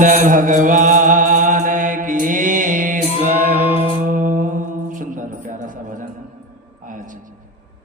भगवान की जय हो। सुंदर प्यारा सा भजन आज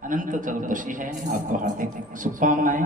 अनंत चतुर्दशी है, आपको हार्दिक शुभकामनाएं।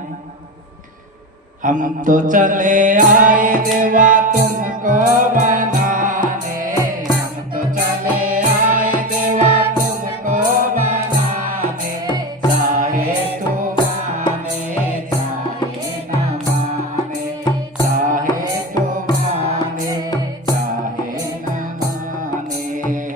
हम तो चले आए देवा तुमको बनाने, हम तो चले आए देवा तुमको बनाने, चाहे तू माने चाहे न माने, चाहे तू माने चाहे न माने।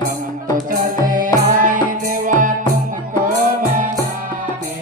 हम तो चले आए देवा तुमको बनाने,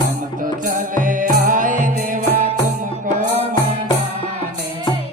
हम तो चले आए देवा तुमको बनाने,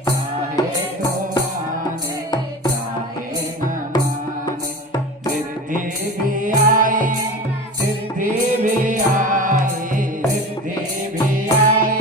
चाहे तू माने चाहे न माने। रिद्धि भी आई सिद्धि भी आई, रिद्धि भी आई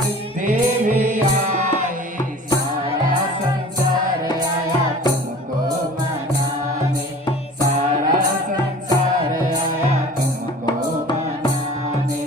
सिद्धि भी आई, सारा संसार आया तुमको मनाने, सारा संसार आया तुमको मनाने।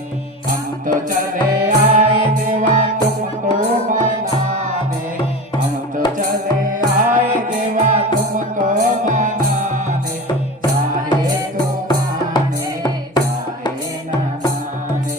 हम तो चले आए देवा तुमको बनाने, हम तो चले आए देवा तुमको बनाने, चाहे तू माने चाहे न माने,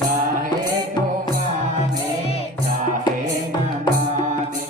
चाहे तू माने चाहे न माने।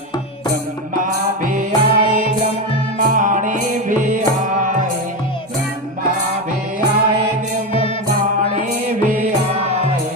ब्रह्मा भी आए ब्रह्माणी भी आए, ब्रह्मा भी आए ब्रह्माणी भी आए,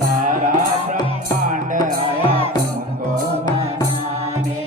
सारा ब्रह्मांड आया तुमको मनाने,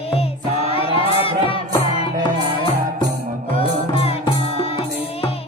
सारा ब्रह्मांड आया तुमको मनाने।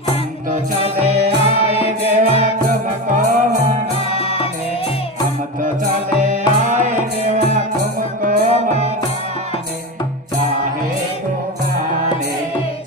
हम तो चले आए देवा तुमको मनाने, हम तो चले आए देवा तुमको मनाने, चाहे तू माने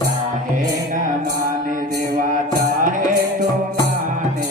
चाहे न माने देवा, चाहे तू माने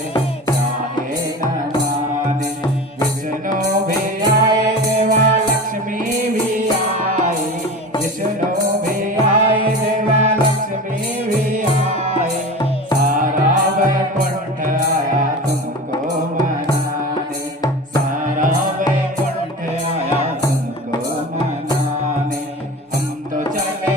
चाहे न माने। विष्णु भी आए देवा लक्ष्मी भी